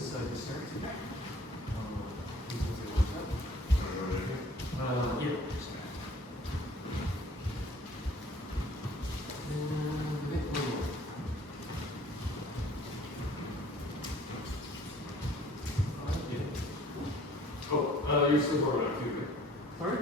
this restart. Yeah. Oh, you're still warming up too, right? Sorry?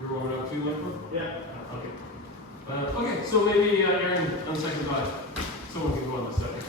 You're warming up too, Michael? Yeah. Okay. Okay, so maybe Aaron on second five. Someone can go on the second.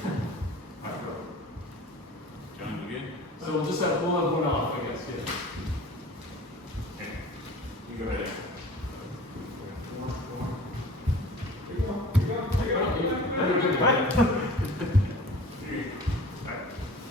John, again? So we'll just have one off, I guess. Yeah. Okay. You go ahead.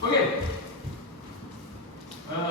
Okay.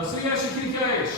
So ja się klikałeś.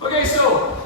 Okay, so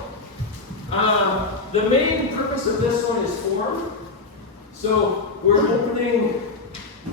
the main purpose of this one is form. So we're opening.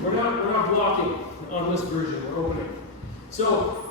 We're not blocking on this version. We're opening. So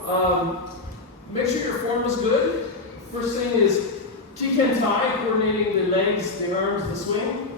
make sure your form is good. First thing is T-Ken tie, coordinating the legs, the arms, the swing,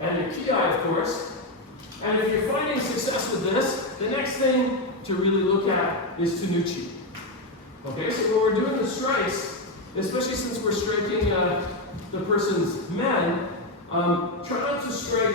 and your ki, of course. And if you're finding success with this, the next thing to really look at is Tanuchi. Okay, so when we're doing the strikes, especially since we're striking the person's men, try not to strike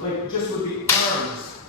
like just with the arms.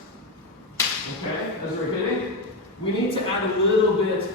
Okay, as we're hitting, we need to add a little bit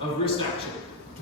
of wrist action.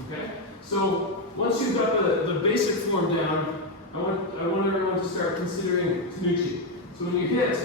Okay, so once you've got the basic form down, I want everyone to start considering Tanuchi. So when you hit,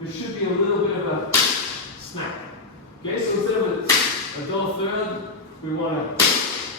there should be a little bit of a snap. Okay, so instead of a dull thread, we want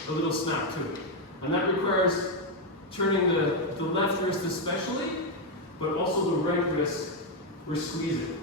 a little snap to it. And that requires turning the left wrist especially, but also the right wrist, we're squeezing.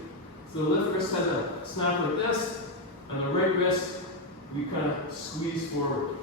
So the left wrist has a snap like this, and the right wrist, we kind of squeeze forward.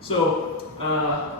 So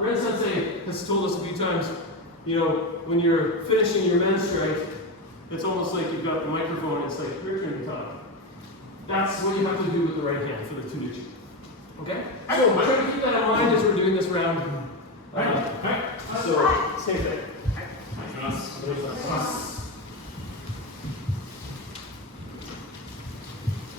Ren Sensei has told us a few times, you know, when you're finishing your men's strike, it's almost like you've got the microphone and it's like, your turn to talk. That's what you have to do with the right hand for the Tanuchi. Okay? So try to keep that in mind as we're doing this round. So, same thing.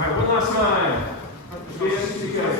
Alright, one last time. Yes, you guys.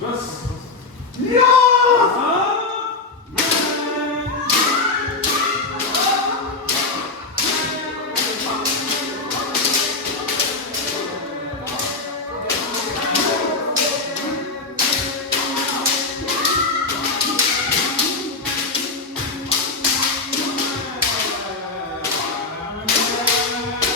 Just.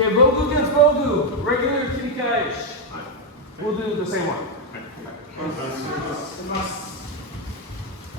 Okay, Bogu against Bogu. Regular kitty kaish. We'll do the same one.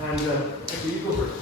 And actually, you go first.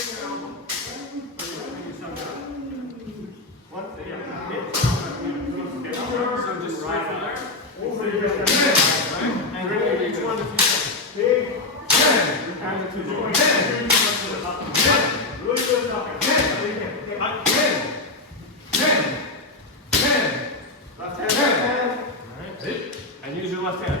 And use your left hand.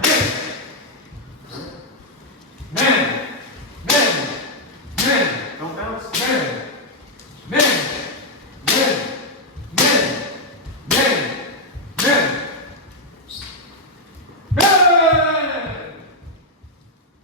Men. Don't bounce. Men.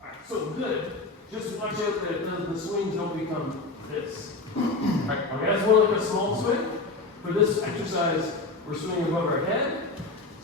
Alright, so good. Just watch out that the swings don't become this. Alright, that's more like a small swing. For this exercise, we're swinging above our head.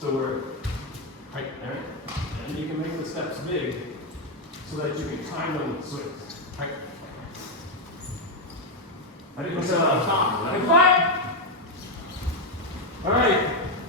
So we're right there. And you can make the steps big so that you can time them with the swings. Right. Ready for top. Five. Alright.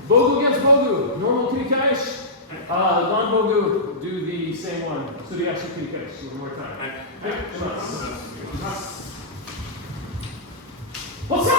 Bogu against Bogu. Normal kitty kaish. Non-Bogu, do the same one. Suriyashi kitty kaish. One more time. What's up?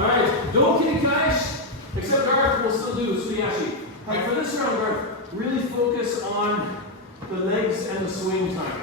Alright, don't kick guys, except guard will still do suyashi. Alright, for this round guard, really focus on the legs and the swing time.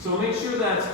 So make sure that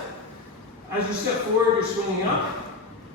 as you step forward, you're swinging up.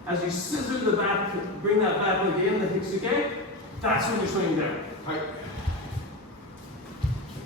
As you scissor the back, bring that back leg in, the hiksuke, that's when you're swinging down. Alright.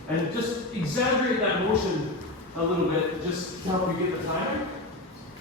And just exaggerate that motion a little bit, just to help you get the time.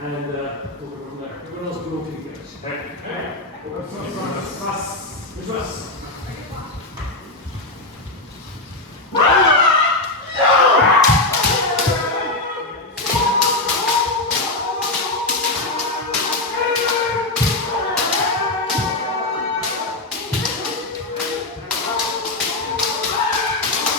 And go from there. Everyone else do okay, guys. Hey.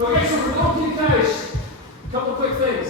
Okay, so for don't guys, a couple quick things.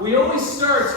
We always start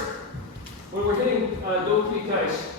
when we're hitting don't guys.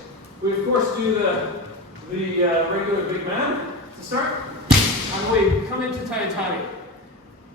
We of course do the regular big man to start, and we come into tai,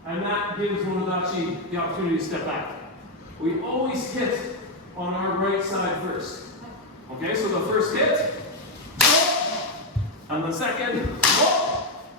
and that gives Monodachi the opportunity to step back. We always hit on our right side first. Okay, so the first hit, and the second,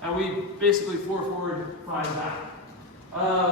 and we basically 4 forward, 5 back.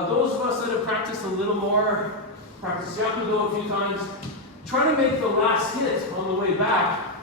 Those of us that have practiced a little more, practiced Yakudo a few times, try to make the last hit on the way back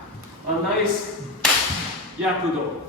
a nice Yakudo.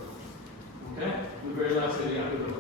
Okay? The very last hit of Yakudo.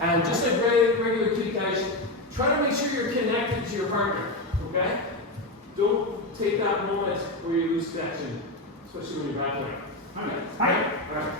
And just like regular kirikai, try to make sure you're connected to your partner. Okay? Don't take that moment where you lose connection, especially when you're battling. Okay? All right.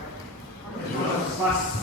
Last.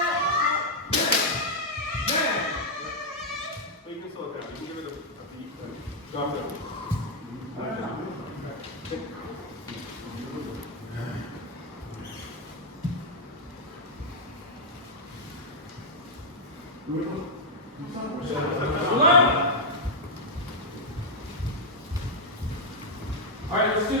Alright, let's do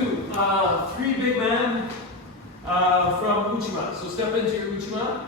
3 big men from Uchima. So step into your Uchima,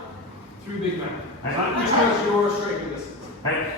3 big men. Uchima is your striking distance. Hey.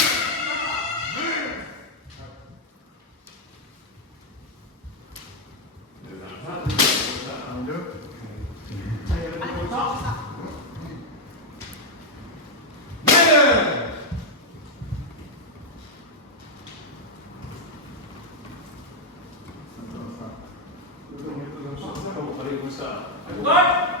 style. What?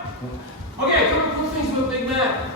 Okay, a couple cool things about big man.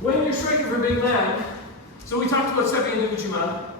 When you're striking for big man, so we talked about Sept and Uchima.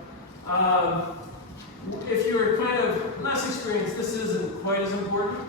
If you're kind of less experienced, this isn't quite as important.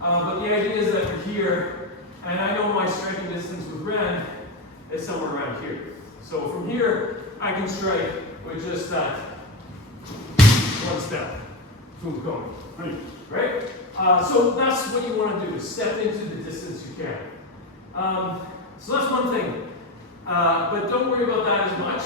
But the idea is that we're here, and I know my striking distance with Ren is somewhere around here. So from here, I can strike with just that one step. Boom, going. Right? So that's what you want to do, is step into the distance you can. So that's one thing. But don't worry about that as much.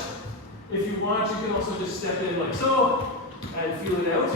If you want, you can also just step in like so and feel it out.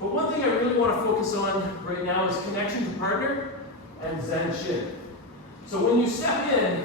But one thing I really want to focus on right now is connection to partner and Zen Shin. So when you step in,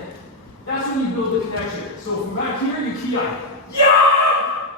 that's when you build the connection. So from back here, you ki-ai. Yeah!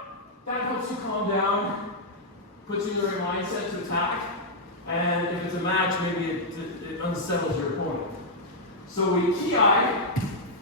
That helps you calm down, puts you in the right mindset to attack. And if it's a match, maybe it unsettles your opponent. So we ki-ai,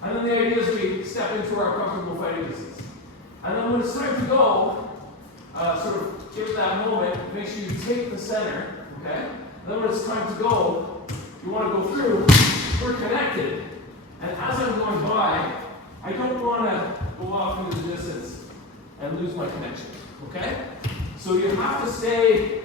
and then the idea is we step into our comfortable fighting distance. And then when it's time to go, sort of give that moment, make sure you take the center, okay? And then when it's time to go, you want to go through, we're connected. And as I'm going by, I don't want to go off into the distance and lose my connection, okay? So you have to stay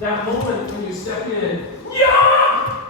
that moment when you step in, yeah!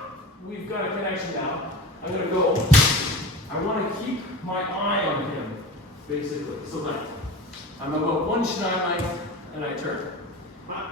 We've got a connection now. I'm going to go. I want to keep my eye on him, basically. So that I'm about one shinai length and I turn.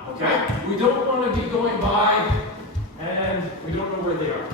Okay? We don't want to be going by and we don't know where they are.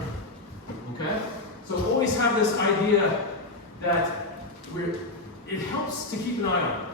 Okay? So always have this idea that it helps to keep an eye on it,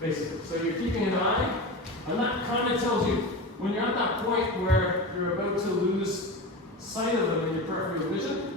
basically. So you're keeping an eye, and that kind of tells you when you're at that point where you're about to lose sight of them in your peripheral vision,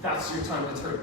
that's your time to turn.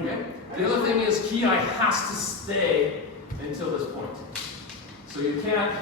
Okay? The other thing is ki-ai has to stay until this point. So you can't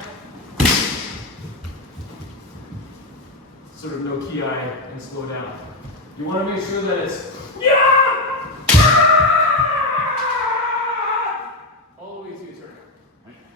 sort of no ki-ai and slow down. You want to make sure that it's yeah! All the way to your turn.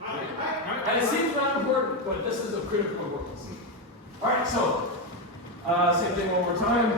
Okay? And it seems not important, but this is of critical importance. Alright, so same thing one more time.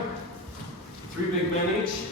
3 big men each.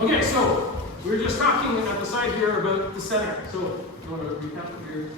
Okay, so we were just talking at the side here about the center. So you want to recap here?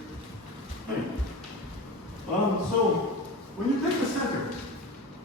Hey. So when you take the center,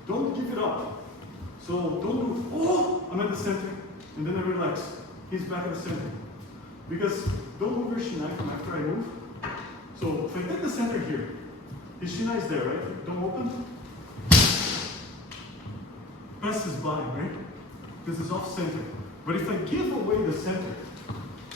don't give it up. So don't do, oh, I'm at the center, and then I relax. He's back at the center. Because don't move your shinai from after I move. So if I take the center here, his shinai is there, right? Don't open. Pass is by, right? This is off center. But if I give away the center,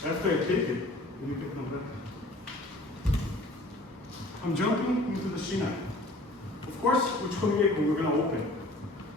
after I take it, then you pick them back. I'm jumping into the shinai. Of course, which we're going to open.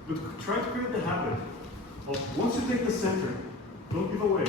But try to create the habit of once you take the center, don't give away.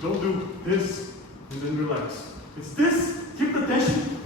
Don't do this and then relax. It's this, keep the tension,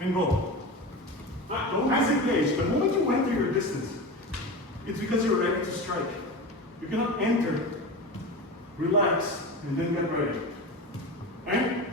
and go. Don't disengage. The moment you enter your distance, it's because you're ready to strike. You cannot enter, relax, and then get ready. Right?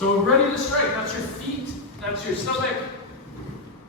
So ready to strike, that's your feet, that's your stomach,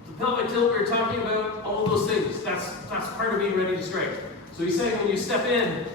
the pelvic tilt we were talking about, all of those things. That's part of being ready to strike. So he's saying when you step in,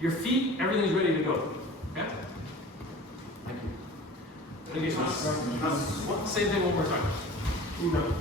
your feet, everything's ready to go. Okay? Thank you. Same thing one more time. Uno.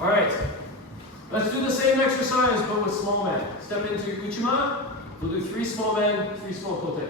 Alright, let's do the same exercise but with small men. Step into your uchima. We'll do 3 small men, 3 small kote.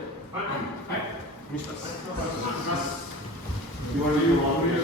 You want to do long way?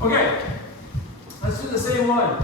Okay, let's do the same one.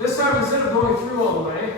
This time, instead of going through all the way,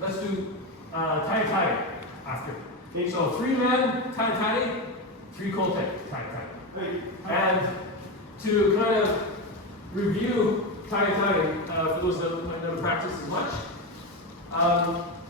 let's do tai after. Okay, so 3 men, tai, 3 kote, tai. And to kind of review tai, for those that might never practice as much,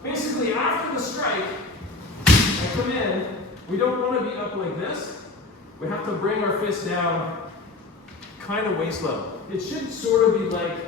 basically after the strike, I come in, we don't want to be up like this. We have to bring our fist down kind of waist level. It should sort of be like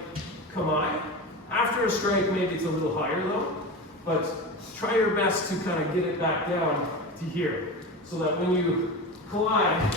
kamai. After a strike, maybe it's a little higher though, but try your best to kind of get it back down to here, so that when you collide,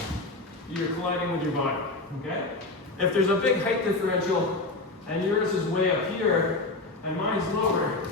you're colliding with your body, okay? If there's a big height differential, and yours is way up here, and mine's lower,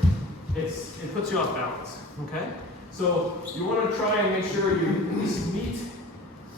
it puts you off balance, okay? So you want to try and make sure you at least meet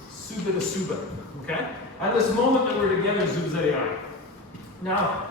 suba to suba, okay? At this moment that we're together, zubzai. Now,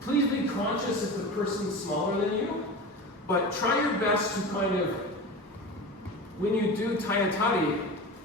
please be conscious if the person's smaller than you, but try your best to kind of, when you do tayatari,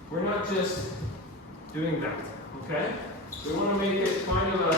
we're not just doing that, okay? We want to make it kind of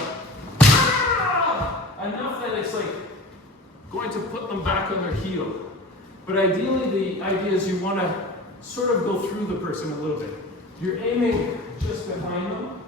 enough that it's like going to put them back on their heel. But ideally, the idea is you want to sort of go through the person a little bit. You're aiming just behind them,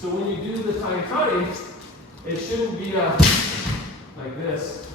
So when you do the tai, it shouldn't be like this.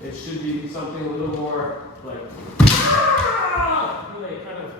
It should be something a little more like, like kind of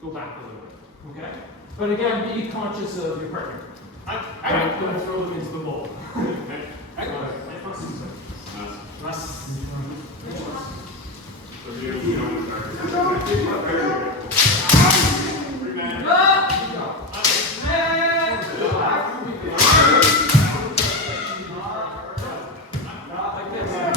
go back a little bit, okay? But again, be conscious of your partner. I'm going to throw them into the bowl.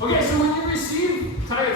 Okay, so when you receive tai,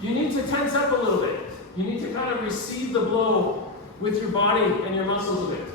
you need to tense up a little bit. You need to kind of receive the blow with your body and your muscles a bit.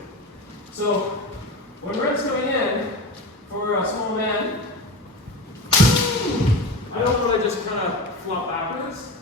So when Red's coming in for a small man, I don't want to just kind of flop backwards.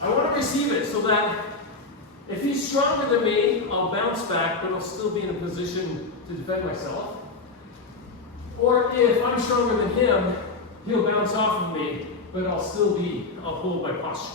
I want to receive it so that if he's stronger than me, I'll bounce back, but I'll still be in a position to defend myself. Or if I'm stronger than him, he'll bounce off of me, but I'll hold my posture.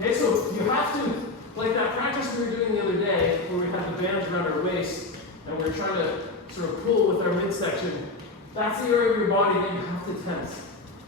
Okay, so you have to, like that practice we were doing the other day, where we had the bands around our waist, and we're trying to sort of pull with our midsection. That's the area of your body that you have to tense.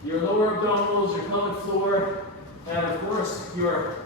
Your lower abdominals, your pelvic floor, and of course, your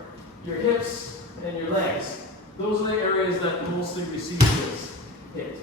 hips and your legs. Those are the areas that mostly receive this hit.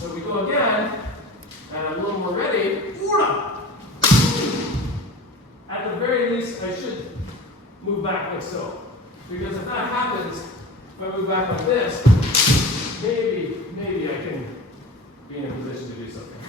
So we go again, and I'm a little more ready. At the very least, I should move back like so. Because if that happens, if I move back like this, maybe I can be in a position to do something.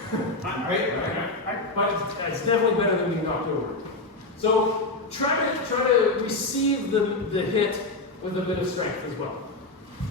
Right? But it's definitely better than being knocked over. So try to receive the hit with a bit of strength as well.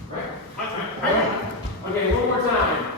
Right? Okay, one more time.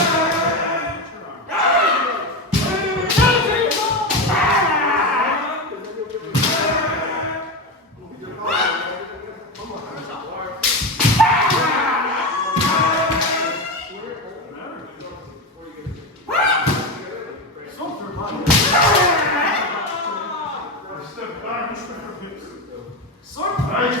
Nice.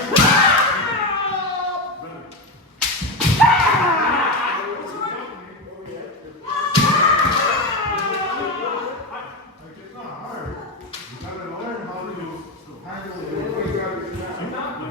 It's not hard. You gotta learn how to handle it.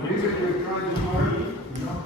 Music was trying to hard, you know?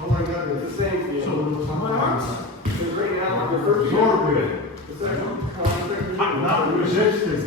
All I got is the same thing. So, my arms. Because right now, the first Absorb it. the second contact. I'm not resisting.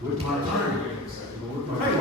With my arm. Hey,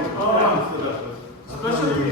especially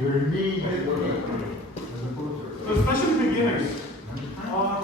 Your knee. especially beginners.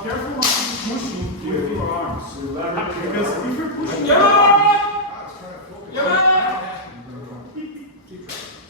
Careful not to pushing with your arms. Because if you're pushing your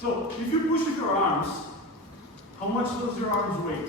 So if you push with your arms, how much does your arms weight?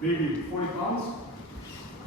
Maybe 40 pounds?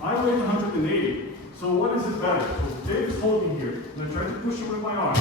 I weigh 180. So what is it better? So Dave is holding here, and I try to push him with my arms.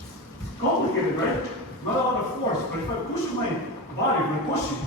It's complicated, right? Not a lot of force, but if I push with my body, when pushing,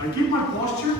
I keep my posture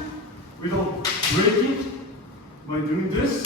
without breaking by doing this,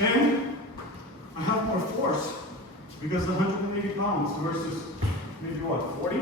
and I have more force because 180 pounds versus maybe what, 40?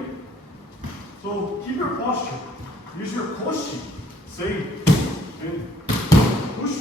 So keep your posture. Use your pushing. Say, and push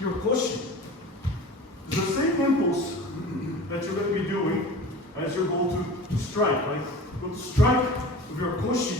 your pushing. It's the same impulse that you're going to be doing as you go to strike. Like, go to strike with your pushing.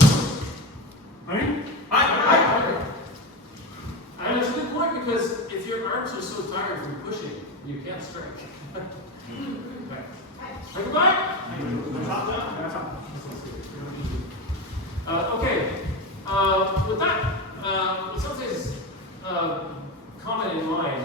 Right? And it's a good point because if your arms are so tired from pushing, you can't strike. Take it back. Okay. With that, with something's comment in mind,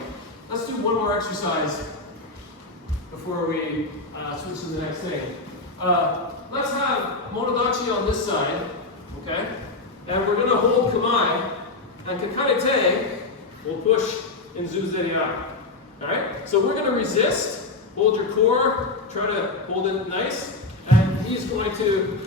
let's do one more exercise before we switch to the next thing. Let's have Monodachi on this side, okay? And we're going to hold Kamai, and Kakarete will push in Zuzeriya. Alright? So we're going to resist, hold your core, try to hold it nice, and he's going to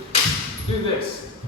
do this.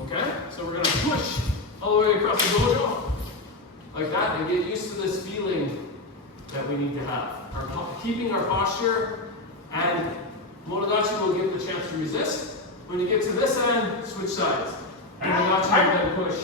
Okay? So we're going to push all the way across the dojo, like that, and get used to this feeling that we need to have. Keeping our posture, and Monodachi will give the chance to resist. When you get to this end, switch sides. Monodachi will then push,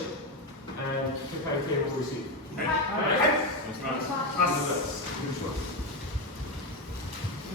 and Kakarete will receive. Alright? Let's run.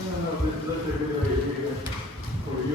That's a good idea for you.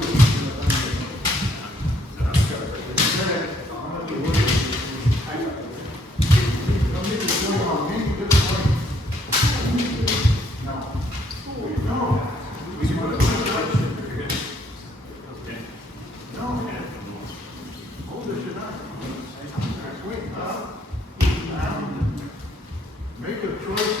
Make a choice.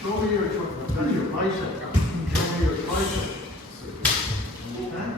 Show me your choice. That's your bicep. Show me your bicep. Understand?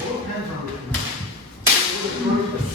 Both hands on this man. Put a choice.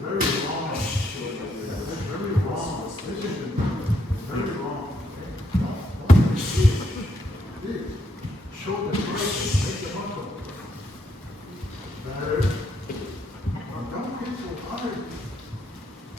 Very wrong. That's very wrong. This is very wrong. This. Show the choice. Make the muscle. Better. Don't get so hard.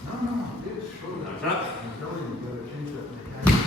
No, it's true. I'm telling you, you gotta change that mechanic.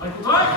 Like the back.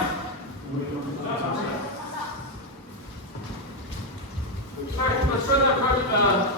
Alright, let's try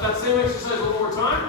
that same exercise one more time.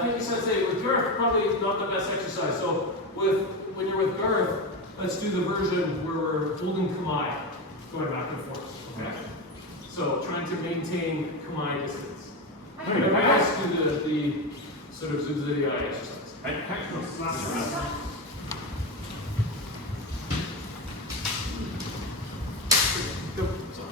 Thank you, Sensei. With Garth, probably not the best exercise. So when you're with Garth, let's do the version where we're holding Kamai, going back and forth. Okay? So trying to maintain Kamai distance. Okay, let's do the sort of Zuzuriya exercise.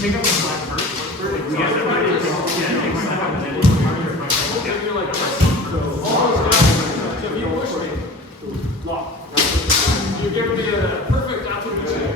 Pick up the slack first. We get everybody. You're like this. So if you push me, lock. You're giving me a perfect application.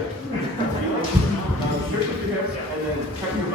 And then check your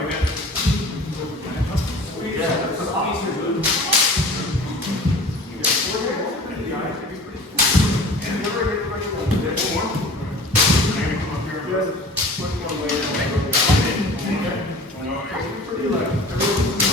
be like, everyone's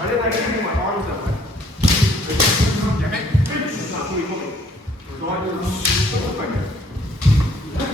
I didn't like having my arms up. It's not fully moving. So I do something like that.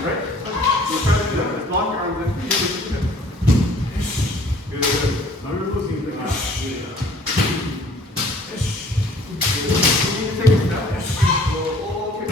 Right? So try to do that. Just lock your arms in. Good. Now you're losing the half. You need to take a step. Okay.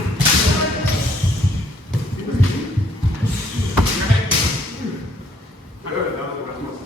Good. That was the rest of us.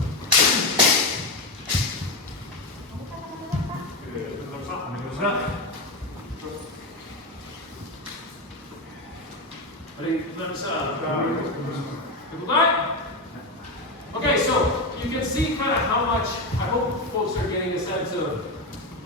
Ready? Let's people back. Okay, so you can see kind of how much, I hope folks are getting a sense of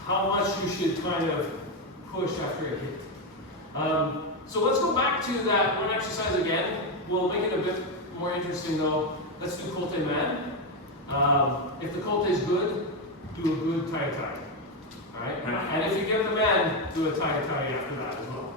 how much you should kind of push after a hit. So let's go back to that one exercise again. We'll make it a bit more interesting though. Let's do Kote Man. If the Kote is good, do a good tie-tie. Alright? And if you get the man, do a tie-tie after that as well.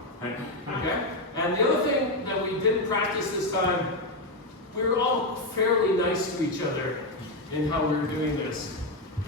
Okay? And the other thing that we didn't practice this time, we were all fairly nice to each other in how we were doing this.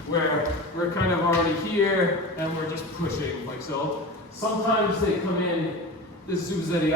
Where we're kind of already here and we're just pushing like so. Sometimes they come in, this Zubzeti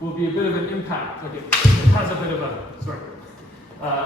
will be a bit of an impact. Like it has a bit of a,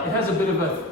it has a bit of a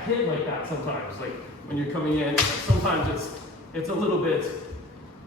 hit like that sometimes. Like when you're coming in, sometimes it's a little bit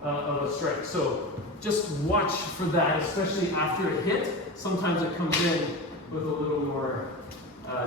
of a strike. So just watch for that, especially after a hit. Sometimes it comes in with a little more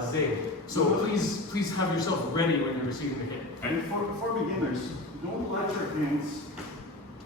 zing. So please have yourself ready when you're receiving the hit. And for beginners, don't let your hands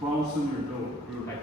bounce on your dough. Okay.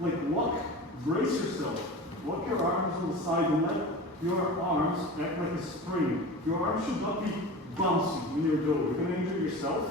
Like walk, brace yourself. Walk your arms on the side and let your arms act like a spring. Your arms should not be bouncing in your dough. You're going to injure yourself.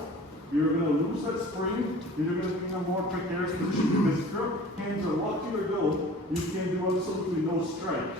You're going to lose that spring, and you're going to be in a more precarious position because if your hands are locked to your dough, you can do absolutely no strike.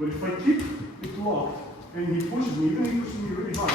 But if I keep it locked and he pushes me, even if he pushes me really hard,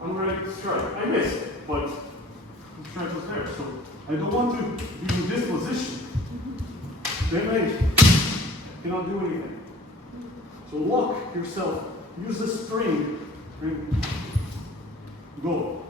I'm ready to strike. I missed it, but the strike was there. So I don't want to be in this position. Then I cannot do anything. So lock yourself, use the spring, and go.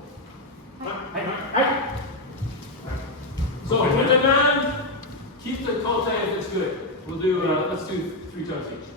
So with the man, keep the Kote if it's good. We'll do, let's do 3 times each.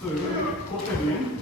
So you're going to put them in.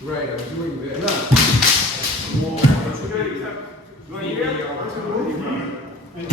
Right, I'm doing this. And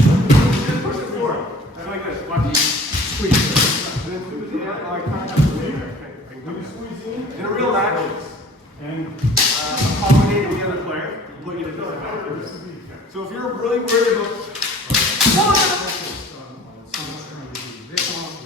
So if you're really worried about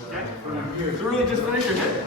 okay. So really just finish your hit.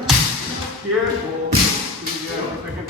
Here. Second.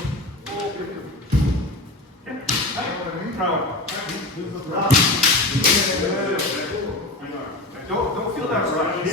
Don't feel that rush.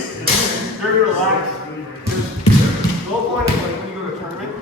Very relaxed. The whole point of like when you go to a tournament is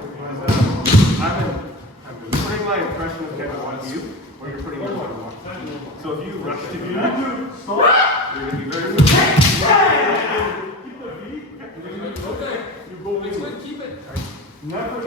I've been putting my impression of Kevin on you, or you're putting yours on one. So if you rush to do that, stop. You're gonna be very good. Keep the beat. Okay. You go It's with good, keep it. never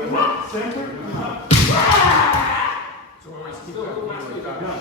center. So always keep that. Yeah.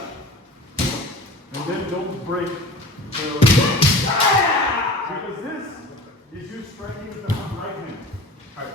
And then don't break. Because this is you striking with the right hand. Alright.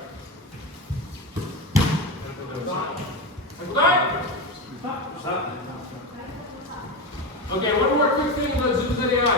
Okay, one more quick thing about ZooZai.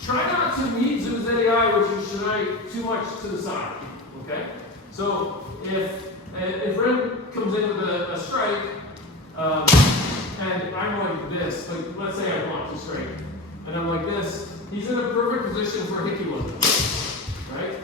Try not to meet ZooZai with your Shinai too much to the side. Okay? So if Ren comes in with a strike, and I'm like this, like let's say I block the strike, and I'm like this, he's in a perfect position for Hickey one. Right?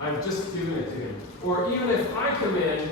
I've just given it to him. Or even if I come in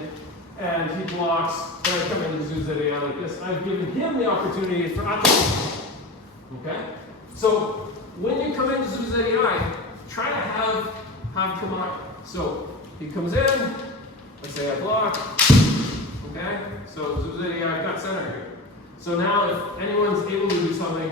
and he blocks, and I come in and ZooZai like this, I've given him the opportunity for uppercut. Okay? So when you come into ZooZai, try to have Kamai. So he comes in, let's say I block. Okay? So ZooZai, I've got center here. So now if anyone's able to do something,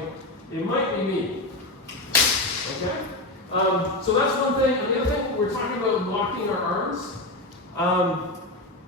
it might be me. Okay? So that's one thing. And the other thing, we're talking about locking our arms.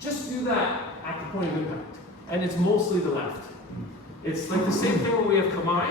Just do that at the point of impact. And it's mostly the left. It's like the same thing when we have Kamai.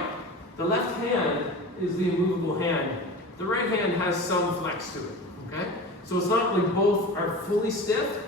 The left hand is the immovable hand. The right hand has some flex to it. Okay? So it's not like both are fully stiff,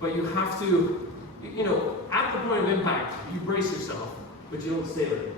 but you have to, you know, at the point of impact, you brace yourself, but you don't stay there.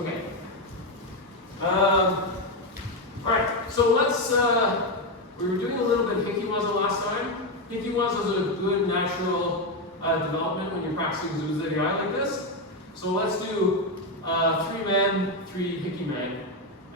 Okay. All right, so let's, we were doing a little bit of Hikiwaza last time. Hikiwaza is a good natural development when you're practicing ZooZai like this. So let's do 3 men, 3 Hiki men,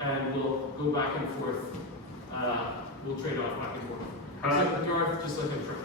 and we'll go back and forth. We'll trade off back and forth. Except the guard, just like a trick.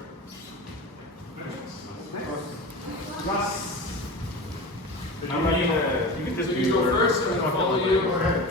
I'm ready to, you can just So do you go your first, and I'll follow you. Go ahead.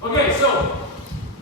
Okay, so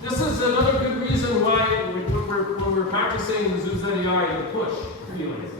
this is another good reason why when we're practicing the ZooZai and push feelings.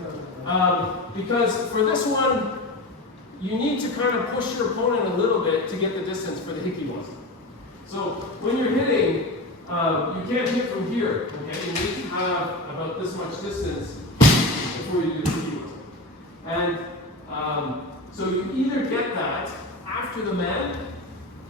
Because for this one, you need to kind of push your opponent a little bit to get the distance for the Hikiwaza. So when you're hitting, you can't hit from here. Okay, you need to have about this much distance before you do the Hikiwaza. And so you either get that after the man,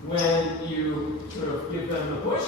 when you sort of give them the push.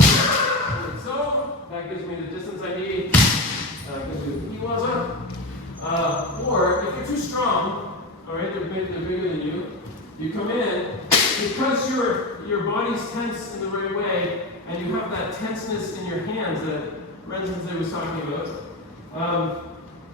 Like so, that gives me the distance I need. Gives me the hikiwaza. Or if you're too strong, all right, they're bigger than you. You come in because your body's tense in the right way, and you have that tenseness in your hands that Renzen was talking about.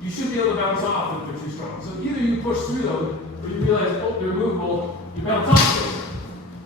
You should be able to bounce off if they're too strong. So either you push through them, or you realize, oh, they're movable. You bounce off them,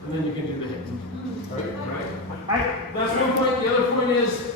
and then you can do the hit. Right? That's one point. The other point is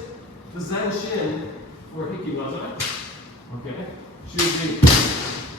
the Zen Shin or hikiwaza. Okay, should be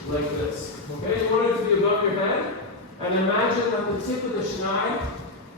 like this. Okay, you want it to be above your head, and imagine that the tip of the shinai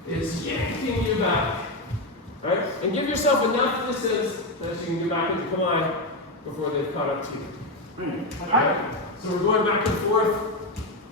is yanking you back. Right? And give yourself enough distance that you can get back into kamae before they've caught up to you. Alright? So we're going back and forth.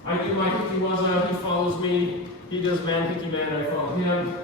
I do my hikiwaza, he follows me. He does man, hiki man, I follow him.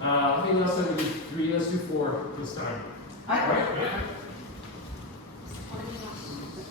I think last time we did 3, let's do 4 this time. Alright?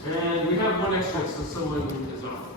And we have one extra, so someone is off.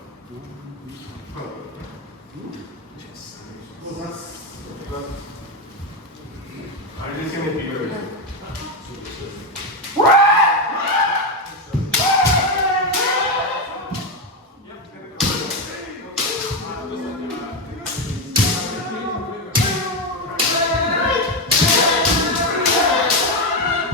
Well, that's I'm just gonna be very.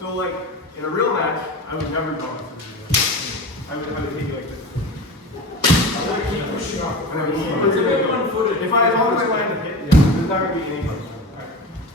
So like in a real match, I would never go. I would take it like this. I would keep pushing off. It's a bit one-footed. If I always land a hit, there's not gonna be any punch.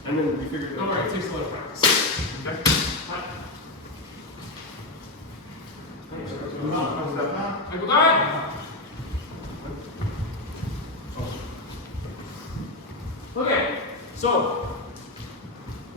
And then we figure it out. Alright, it takes a lot of practice. Okay. I go back. Okay, so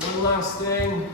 one last thing.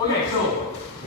Okay, so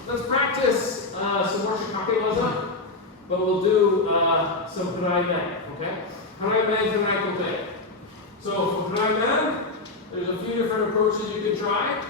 let's practice some more shikake waza, but we'll do some Kurai Man, okay? Kurai Man, Kurai Kote. So for Kurai Man, there's a few different approaches you can try.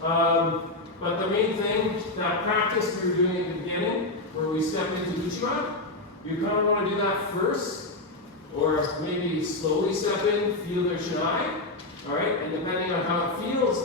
But the main thing, that practice we were doing at the beginning, where we step into Uchiwa, you kind of want to do that first, or maybe slowly step in, feel their shinai, all right? And depending on how it feels,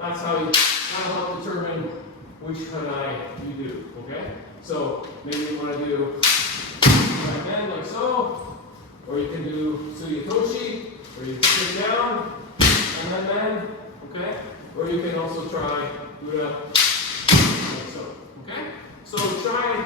that'll help determine which hanai you do, okay? So maybe you want to do right hand like so, or you can do Tsuyatoshi, or you can sit down and then, okay? Or you can also try Ura like so, okay? So try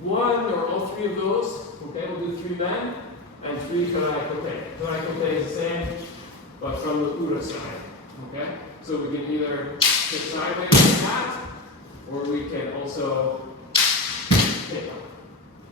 one or all 3 of those, okay? We'll do 3 men and 3 Karai Kote. Karai Kote is the same, but from the Ura side, okay? So we can either sit sideways like that, or we can also take up.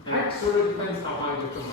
And it sort of depends how high we come my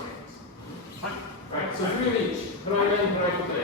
hands. Right, so 3 of each. Karai men, Karai Kote.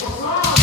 What's up?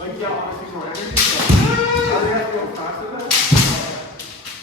Like, yeah, obviously more energy. Are they have to go faster than that?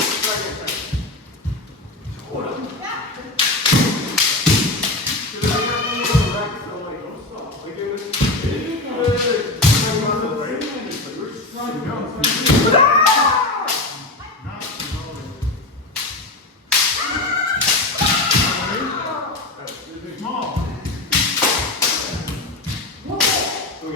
Second. Hold on.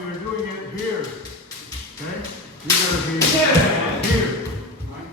You're doing it here. Okay? You gotta be here. Right?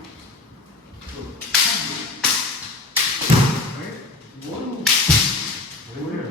Where?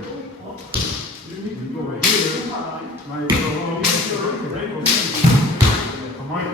You go right here. Right. Come on.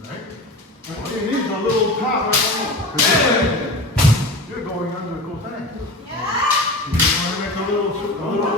Right? It needs a little top. You're going under the tank. You want to make a little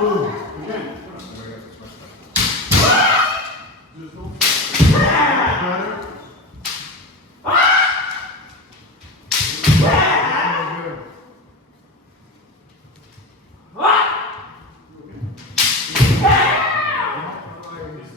room. Again. Better.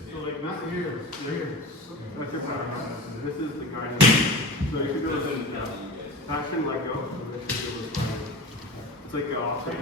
So like not here, here. Like your practice. This is the guidance. So you should be able to action, let go. So this should be able to find. It's like a off. Okay?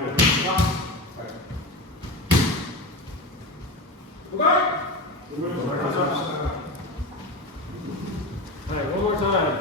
Alright, one more time.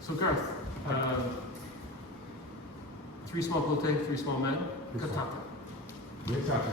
So Garth, 3 small kote, 3 small men, katata. Katata.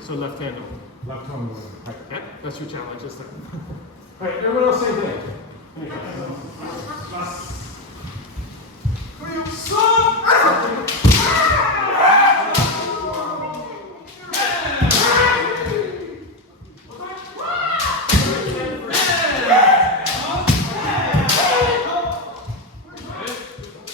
So left hand open. Left hand. Yeah, that's your challenge this time. Alright, everyone else same thing.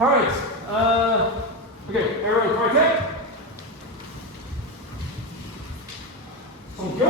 Alright, okay, everyone, parquet. Thank you.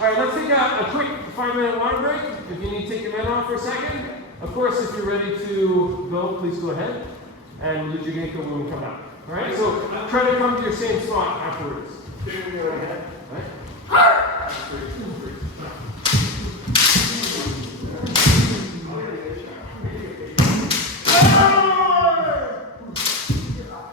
Alright, let's take a quick 5-minute water break. If you need to take your men off for a second. Of course, if you're ready to go, please go ahead. And leave your ankle when we come out. Alright, so try to come to your same spot afterwards.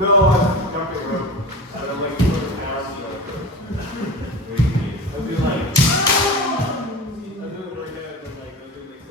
No, I'm jumping rope. But I'm like 200 pounds. I'll do like. I'm doing right now, and like I'll do like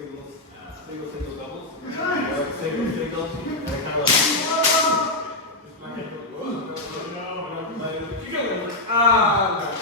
single doubles. Like single, and I kind of like. Just my head goes, whoa, no. You get it. Ah.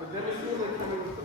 But then it feels like coming with the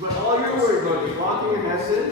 But all you're worried about is blocking and that's it.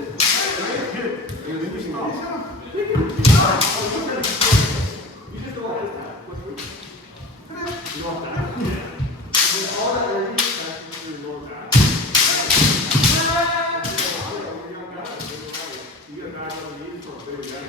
You just don't want to tap. You want that? With all that energy, that's your lower back. You get back on the knees for a big guy.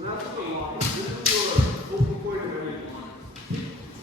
That's what a lot. This is your focal point of energy.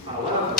However,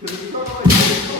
Can you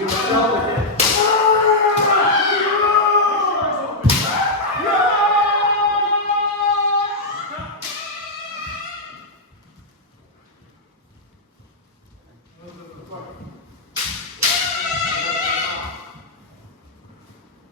You myself again.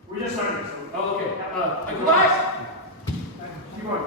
We just started this. Oh, okay. Go back. Keep going.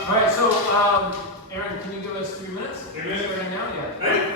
All right, so Aaron, can you give us 3 minutes? 3 minutes? Starting now, yeah. Ready?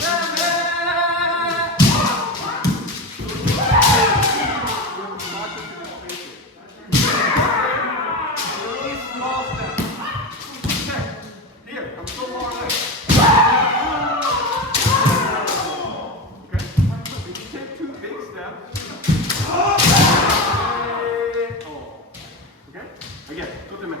Again, go to the man.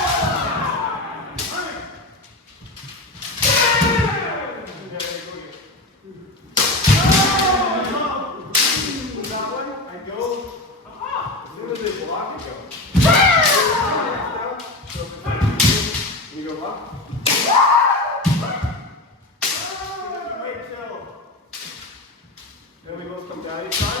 Then we both come down each time.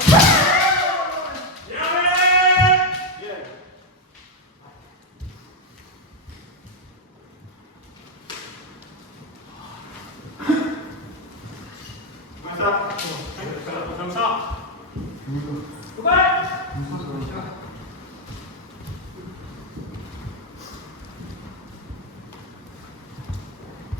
Yeah!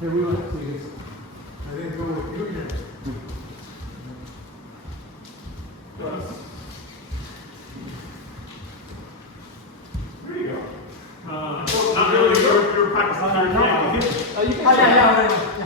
Here we went, please. I didn't go with you yet. There you go. Not really. You're practicing your technique. You can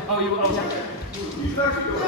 Oh, you. Oh, sorry. He's actually going.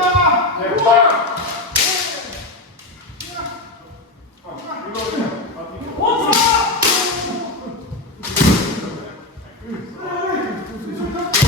What's up?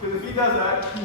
Because if he does that, you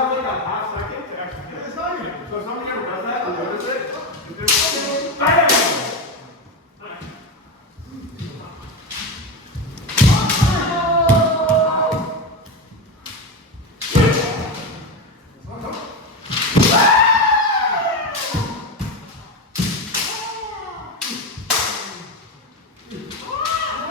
have like a half second to actually get it. So if somebody ever does that, you'll notice it. You just bam!